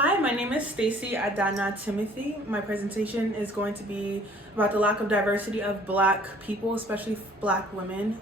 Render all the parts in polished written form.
Hi, my name is Stacy Adana Timothy. My presentation is going to be about the lack of diversity of Black people, especially Black women,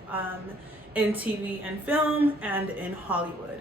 in TV and film and in Hollywood.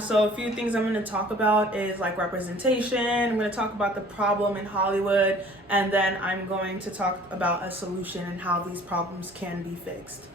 So a few things I'm going to talk about is like representation. I'm going to talk about the problem in Hollywood, and then I'm going to talk about a solution and how these problems can be fixed.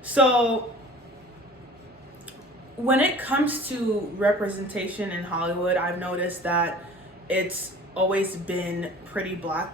So when it comes to representation in Hollywood, I've noticed that it's always been pretty bad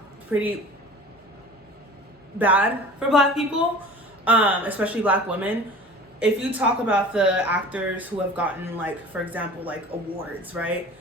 for Black people, especially Black women. If you talk about the actors who have gotten, like, for example, like awards, right?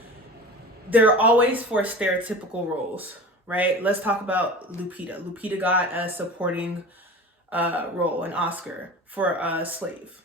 They're always for stereotypical roles, right? Let's talk about Lupita. Lupita got a supporting role, an Oscar for a slave,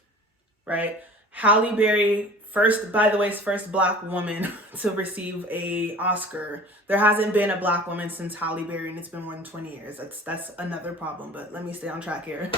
right? Halle Berry, first Black woman to receive a Oscar. There hasn't been a Black woman since Halle Berry, and it's been more than 20 years. That's another problem, but let me stay on track here.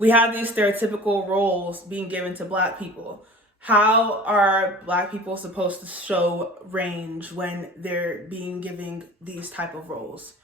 We have these stereotypical roles being given to Black people. How are Black people supposed to show range when they're being given these type of roles?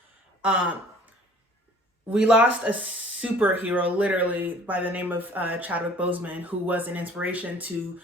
We lost a superhero, literally, by the name of Chadwick Boseman, who was an inspiration to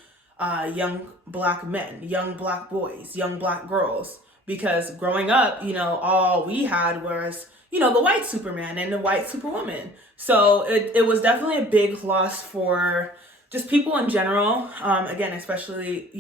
young Black men, young Black boys, young Black girls. Because growing up, all we had was, the white Superman and the white Superwoman. So it was definitely a big loss for just people in general. Again, especially,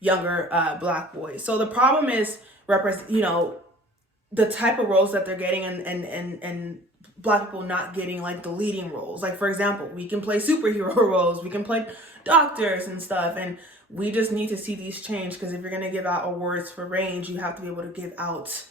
younger Black boys. So the problem is, the type of roles that they're getting and Black people not getting like the leading roles. Like, for example, we can play superhero roles, we can play doctors and stuff, and we just need to see these change, because if you're going to give out awards for range, you have to be able to give out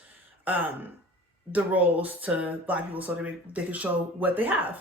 the roles to Black people so they can show what they have.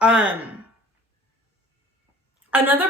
Another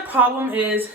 problem is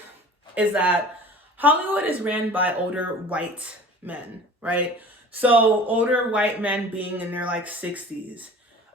that Hollywood is ran by older white men, right? So older white men being in their like 60s.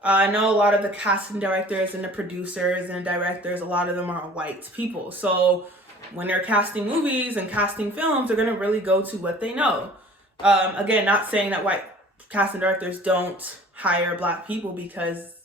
I know a lot of the casting directors and the producers and the directors, a lot of them are white people. So when they're casting movies and casting films, they're going to really go to what they know. Again, not saying that white casting directors don't hire Black people, because,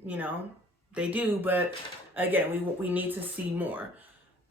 they do. But again, we need to see more.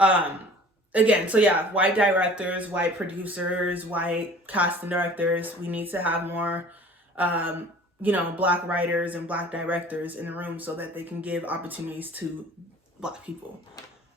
Again, so yeah, white directors, white producers, white casting directors. We need to have more, Black writers and Black directors in the room so that they can give opportunities to Black people.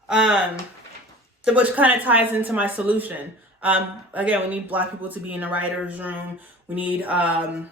Which kind of ties into my solution. Again, we need Black people to be in the writer's room. We need more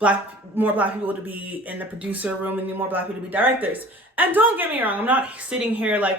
Black people to be in the producer room. We need more Black people to be directors. And don't get me wrong, I'm not sitting here like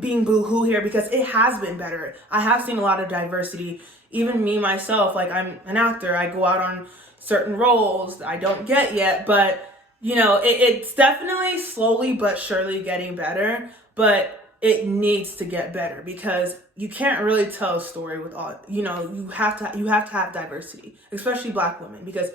being boo-hoo here, because it has been better. I have seen a lot of diversity. Even me myself, like, I'm an actor. I go out on certain roles I don't get yet, but it's definitely slowly but surely getting better. But it needs to get better, because you can't really tell a story with all, you have to have diversity, especially Black women, because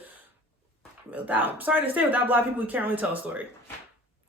without Black people, we can't really tell a story.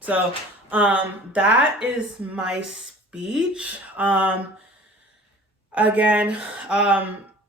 So that is my speech. Again,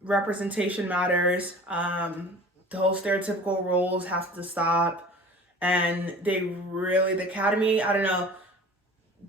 representation matters. The whole stereotypical roles have to stop. And the Academy, I don't know,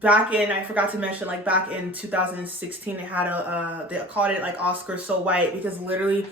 I forgot to mention, like, back in 2016, they had they called it like Oscars So White, because literally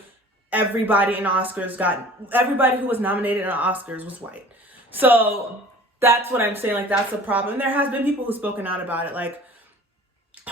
everybody who was nominated in Oscars was white. So that's what I'm saying. Like, that's the problem. And there has been people who've spoken out about it, like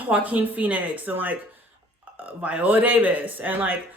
Joaquin Phoenix and like Viola Davis and like,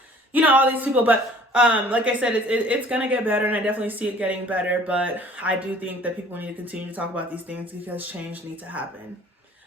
all these people. But like I said, it's gonna get better, and I definitely see it getting better. But I do think that people need to continue to talk about these things, because change needs to happen.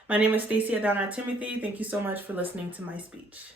My name is Stacy Adana Timothy. Thank you so much for listening to my speech.